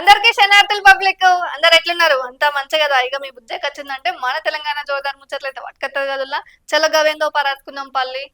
అందరికీ శనార్థులు పబ్లిక్ అందరు ఎట్లున్నారు అంతా మంచి కదా. ఇక మీ బుద్ధకి వచ్చిందంటే మన తెలంగాణ జోరుదార్ ముచ్చట్లయితే పట్టుకత్తది కదల్లా. చలో గవేందో పరాసుకుందాం పల్లి.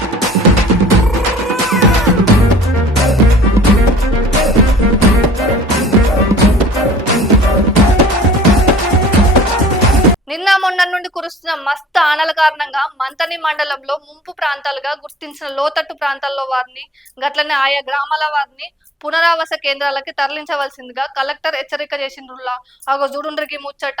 నిన్న మొన్న నుండి కురుస్తున్న మస్తు ఆనల కారణంగా మంతని మండలంలో ముంపు ప్రాంతాలుగా గుర్తించిన లోతట్టు ప్రాంతాల్లో వారిని గట్లనే ఆయా గ్రామాల వారిని పునరావాస కేంద్రాలకి తరలించవలసిందిగా కలెక్టర్ హెచ్చరిక చేసిండ్రులా. అగో చూడుండ్రికి ముచ్చట.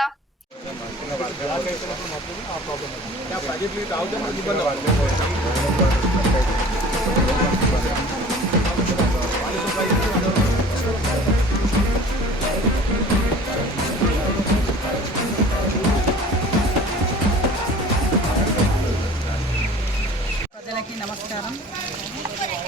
ప్రజలకి నమస్కారం.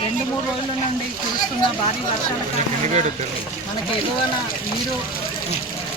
2-3 రోజుల నుండి కురుస్తున్న భారీ వర్షాల కారణంగా మనకి నీరు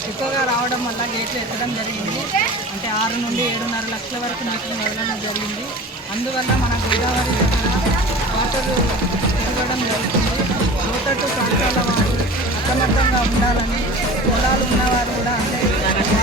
ఎక్కువగా రావడం వల్ల గేట్లు ఎత్తడం జరిగింది. అంటే 6 నుండి 7.5 లక్షల వరకు నీటిని వదలడం జరిగింది. అందువల్ల మన గోదావరి వాటర్ పెరగడం జరుగుతుంది. లోతట్టు ప్రాంతాల వారు అప్రమత్తంగా ఉండాలని, పొలాలు ఉన్నవారు కూడా అంటే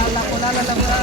వాళ్ళ పొలాలలో కూడా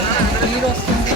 నీరు వస్తుంది.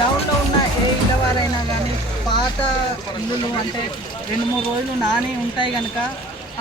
డౌన్లో ఉన్న ఏ ఇళ్ళ వారైనా కానీ పాత ఇల్లులు అంటే 2-3 రోజులు నాని ఉంటాయి కనుక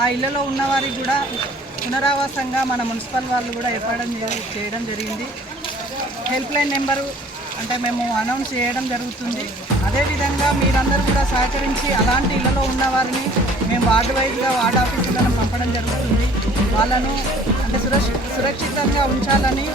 ఆ ఇళ్ళలో ఉన్నవారికి కూడా పునరావాసంగా మన మున్సిపల్ వాళ్ళు కూడా చేయడం జరిగింది. హెల్ప్ లైన్ నెంబరు అంటే మేము అనౌన్స్ చేయడం జరుగుతుంది. అదేవిధంగా మీరందరూ కూడా సహకరించి అలాంటి ఇళ్లలో ఉన్న వారిని మేము వార్డు వైజ్గా వార్డు ఆఫీసులను పంపడం జరుగుతుంది. వాళ్ళను అంటే సురక్షితంగా ఉంచాలని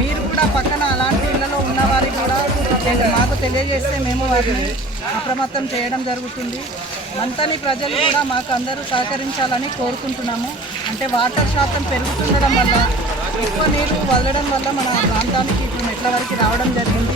మీరు కూడా పక్కన అలాంటి ఇళ్లలో ఉన్నవారికి కూడా మాకు తెలియజేస్తే మేము వారిని అప్రమత్తం చేయడం జరుగుతుంది. మంతని ప్రజలు కూడా మాకు అందరూ సహకరించాలని కోరుకుంటున్నాము. అంటే వాటర్ శాతం పెరుగుతుండడం వల్ల ఎక్కువ నీరు వదలడం వల్ల మన ప్రాంతానికి ఇప్పుడు మెట్ల వరకు రావడం జరిగింది.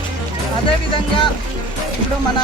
అదేవిధంగా ఇప్పుడు మన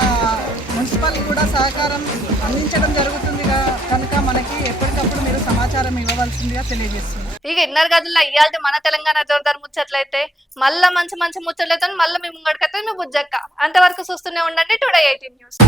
మున్సిపల్ కూడా సహకారం అందించడం జరుగుతుంది కనుక మనకి ఎప్పటికప్పుడు మీరు సమాచారం ఇవ్వవలసిందిగా తెలియజేస్తుంది. ఇక ఇన్నర్ గదుల్లో ఇయ్యాలి మన తెలంగాణ జోరుదార్ ముచ్చట్లయితే మళ్ళీ మంచి ముచ్చట్లయితే మళ్ళీ మీ ముంగడికైతే మీ బుజ్జక్క. అంతవరకు చూస్తూనే ఉండండి టుడే 18 న్యూస్.